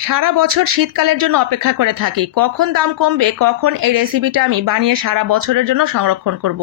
সারা বছর শীতকালের জন্য অপেক্ষা করে থাকি, কখন দাম কমবে, কখন এই রেসিপিটা আমি বানিয়ে সারা বছরের জন্য সংরক্ষণ করব।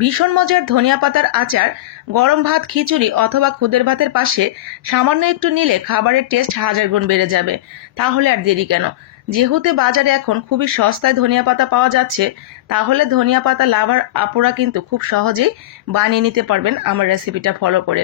ভীষণ মজার ধনিয়া পাতার আচার গরম ভাত, খিচুড়ি অথবা খুদের ভাতের পাশে সামান্য একটু নিলে খাবারের টেস্ট হাজার গুণ বেড়ে যাবে। তাহলে আর দেরি কেন? যেহেতু বাজারে এখন খুবই সস্তায় ধনিয়া পাতা পাওয়া যাচ্ছে, তাহলে ধনিয়া পাতা লাভার আপুরা কিন্তু খুব সহজেই বানিয়ে নিতে পারবেন আমার রেসিপিটা ফলো করে।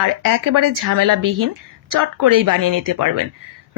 আর একেবারে ঝামেলাবিহীন চট করেই বানিয়ে নিতে পারবেন।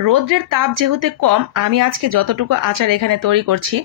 রৌদ্রের তাপ যেহেতু কম, আমি আজকে যতটুকু আচার এখানে তৈরি করছি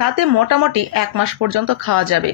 তাতে মোটামুটি 1 মাস পর্যন্ত খাওয়া যাবে।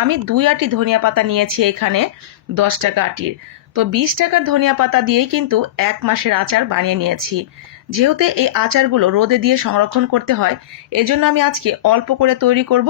আমি 2 আঁটি ধনিয়া পাতা নিয়েছি এখানে 10 টাকা আঁটির, তো 20 টাকার ধনিয়া পাতা দিয়েই কিন্তু 1 মাসের আচার বানিয়ে নিয়েছি। যেহেতু এই আচারগুলো রোদে দিয়ে সংরক্ষণ করতে হয়, এজন্য আমি আজকে অল্প করে তৈরি করব।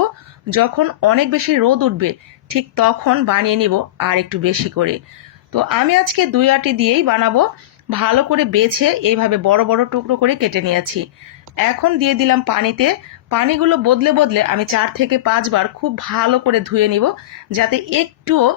যখন অনেক বেশি রোদ উঠবে ঠিক তখন বানিয়ে নিব আর একটু বেশি করে। তো আমি আজকে 2 আঁটি দিয়েই বানাবো। ভালো করে বেছে এইভাবে বড় বড় টুকরো করে কেটে নিয়েছি। এখন দিয়ে দিলাম পানিতে। পানিগুলো বদলে বদলে আমি 4 থেকে 5 বার খুব ভালো করে ধুয়ে নিব, যাতে একটুও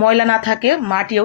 ময়লা না থাকে, মাটিও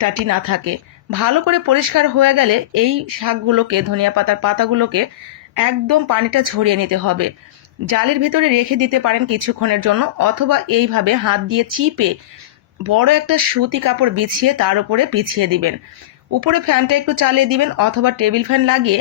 টাটি না থাকে। ভালো করে পরিষ্কার হয়ে গেলে এই শাকগুলোকে, ধনিয়া পাতার পাতাগুলোকে একদম পানিটা ঝরিয়ে নিতে হবে। জালের ভিতরে রেখে দিতে পারেন কিছুক্ষণের জন্য, অথবা এইভাবে হাত দিয়ে চিপে বড় একটা সুতি কাপড় বিছিয়ে তার উপরে বিছিয়ে দিবেন। উপরে ফ্যানটা একটু চালিয়ে দিবেন, অথবা টেবিল ফ্যান লাগিয়ে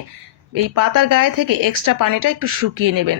এই পাতার গায়ে থেকে এক্সট্রা পানিটা একটু শুকিয়ে নেবেন।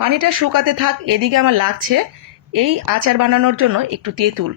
পানিটা শুকাতে থাক। এদিকে আমার লাগছে এই আচার বানানোর জন্য একটু তেঁতুল।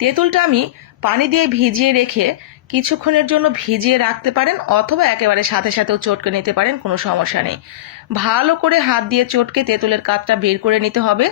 তেঁতুলটা আমি পানি দিয়ে ভিজিয়ে রেখে কিছুক্ষণের জন্য ভিজিয়ে রাখতে পারেন, অথবা একেবারে সাথে সাথেও চটকে নিতে পারেন, কোনো সমস্যা নেই। ভালো করে হাত দিয়ে চটকে তেঁতুলের কাতটা বের করে নিতে হবে।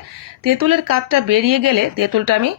তেঁতুলের কাতটা বেরিয়ে গেলে তেঁতুলটা আমি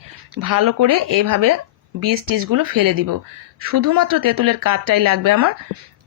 ভালো করে এইভাবে বীজ টিজগুলো ফেলে দিব। শুধুমাত্র তেঁতুলের কাতটাই লাগবে আমার।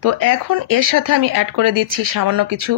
তো এখন এর সাথে আমি অ্যাড করে দিচ্ছি সামান্য কিছু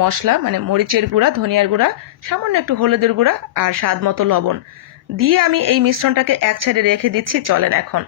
মশলা, মানে মরিচের গুঁড়া, ধনিয়ার গুঁড়া, সামান্য একটু হলুদের গুঁড়া আর স্বাদ মতো লবণ দিয়ে আমি এই মিশ্রণটাকে এক সাইডে রেখে দিচ্ছি। চলেন এখন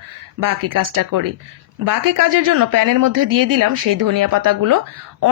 বাকি কাজটা করি। বাকি কাজের জন্য প্যানের মধ্যে দিয়ে দিলাম সেই ধনিয়া পাতাগুলো।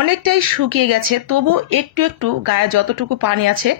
অনেকটাই শুকিয়ে গেছে, তবু একটু একটু গায়ে যতটুকু পানি আছে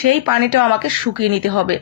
সেই পানিটাও আমাকে শুকিয়ে নিতে হবে।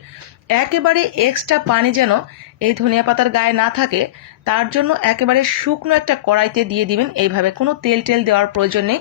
একেবারে এক্সট্রা পানি যেন এই ধনিয়া পাতার গায়ে না থাকে, তার জন্য একেবারে শুকনো একটা কড়াইতে দিয়ে দিবেন। এইভাবে কোনো তেল টেল দেওয়ার প্রয়োজন নেই,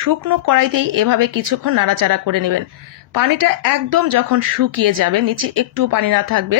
শুকনো কড়াইতেই এভাবে কিছুক্ষণ নাড়াচাড়া করে নেবেন। পানিটা একদম যখন শুকিয়ে যাবে, নিচে একটু পানি না থাকবে,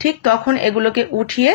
ঠিক তখন এগুলোকে উঠিয়ে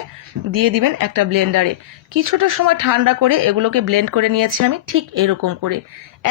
দিয়ে দিবেন একটা ব্লেন্ডারে। কিছুটা সময় ঠান্ডা করে এগুলোকে ব্লেন্ড করে নিয়েছি আমি, ঠিক এরকম করে,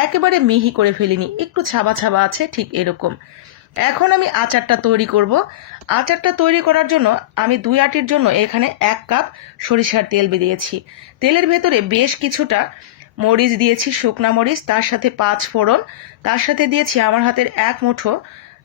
একেবারে মিহি করে ফেলিনি, একটু ছাবা ছাবা আছে, ঠিক এরকম। এখন আমি আচারটা তৈরি করব। আচারটা তৈরি করার জন্য আমি 2 আঁটির জন্য এখানে 1 কাপ সরিষার তেল দিয়েছি। তেলের ভেতরে বেশ কিছুটা মরিচ দিয়েছি, শুকনা মরিচ, তার সাথে 5 ফোড়ন, তার সাথে দিয়েছি আমার হাতের 1 মুঠো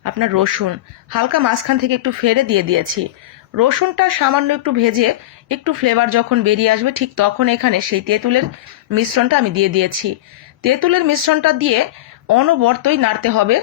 আপনার রসুন, হালকা মাঝখান থেকে একটু ফেড়ে দিয়ে দিয়েছি। রসুনটা সামান্য একটু ভেজে একটু ফ্লেভার যখন বেরিয়ে আসবে, ঠিক তখন এখানে সেই তেঁতুলের মিশ্রণটা আমি দিয়ে দিয়েছি। তেঁতুলের মিশ্রণটা দিয়ে অনবরতই নাড়তে হবে,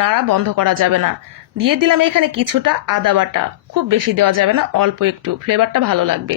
নাড়া বন্ধ করা যাবে না। দিয়ে দিলাম এখানে কিছুটা আদা বাটা, খুব বেশি দেওয়া যাবে না, অল্প একটু, ফ্লেভারটা ভালো লাগবে।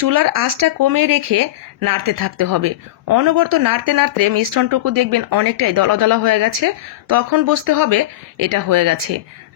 চুলার আঁচটা কমিয়ে রেখে নাড়তে থাকতে হবে। অনবরত নাড়তে নাড়তে মিশ্রণটুকু দেখবেন অনেকটাই দলা দলা হয়ে গেছে, তখন বুঝতে হবে এটা হয়ে গেছে।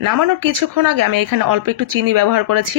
নামানোর কিছুক্ষণ আগে আমি এখানে অল্প একটু চিনি ব্যবহার করেছি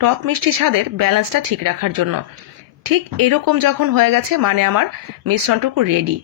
টক মিষ্টি স্বাদের ব্যালেন্সটা ঠিক রাখার জন্য। ঠিক এরকম যখন হয়ে গেছে মানে আমার মিশ্রণটুকু রেডি।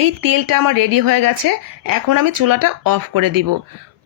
এই তেলটা আমার রেডি হয়ে গেছে। এখন আমি চুলাটা অফ করে দিব।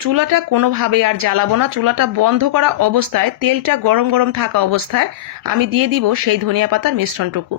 চুলাটা কোনোভাবেই আর জ্বালাবো না। চুলাটা বন্ধ করা অবস্থায়, তেলটা গরম গরম থাকা অবস্থায় আমি দিয়ে দিব সেই ধনিয়া পাতার মিশ্রণটুকু।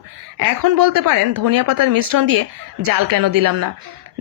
এখন বলতে পারেন ধনিয়া পাতার মিশ্রণ দিয়ে জাল কেন দিলাম না?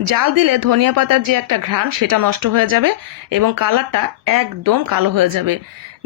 জাল দিলে ধনিয়া পাতার যে একটা ঘ্রাণ সেটা নষ্ট হয়ে যাবে এবং কালারটা একদম কালো হয়ে যাবে।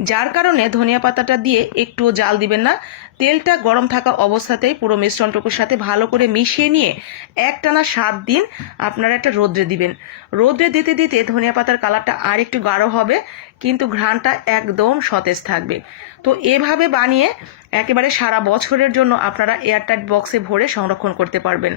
যার কারণে ধনিয়া পাতাটা দিয়ে একটুও জাল দিবেন না। তেলটা গরম থাকা অবস্থাতেই পুরো মিশ্রণটুকুর সাথে ভালো করে মিশিয়ে নিয়ে একটানা 7 দিন আপনারা একটা রোদ্রে দিবেন। রোদ্রে দিতে দিতে ধনিয়া পাতার কালারটা আর একটু গাঢ় হবে, কিন্তু ঘ্রাণটা একদম সতেজ থাকবে। তো এভাবে বানিয়ে একেবারে সারা বছরের জন্য আপনারা এয়ারটাইট বক্সে ভরে সংরক্ষণ করতে পারবেন।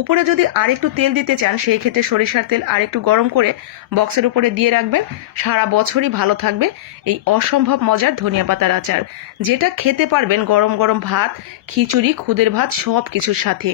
উপরে যদি আরেকটু তেল দিতে চান, সেই ক্ষেত্রে সরিষার তেল আরেকটু গরম করে বক্সের উপরে দিয়ে রাখবেন। সারা বছরই ভালো থাকবে এই অসম্ভব মজার ধনিয়া পাতার আচার, যেটা খেতে পারবেন গরম গরম ভাত, খিচুড়ি, খুদের ভাত সব কিছুর সাথে।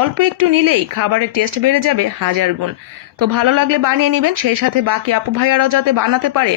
অল্প একটু নিলেই খাবারের টেস্ট বেড়ে যাবে হাজার গুণ। তো ভালো লাগলে বানিয়ে নেবেন, সেই সাথে বাকি আপু ভাইয়ারাও যাতে বানাতে পারে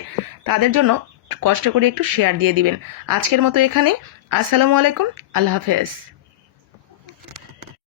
তাদের জন্য কষ্ট করে একটু শেয়ার দিয়ে দিবেন। আজকের মতো এখানে। আসসালামু আলাইকুম, আল্লাহ হাফেজ।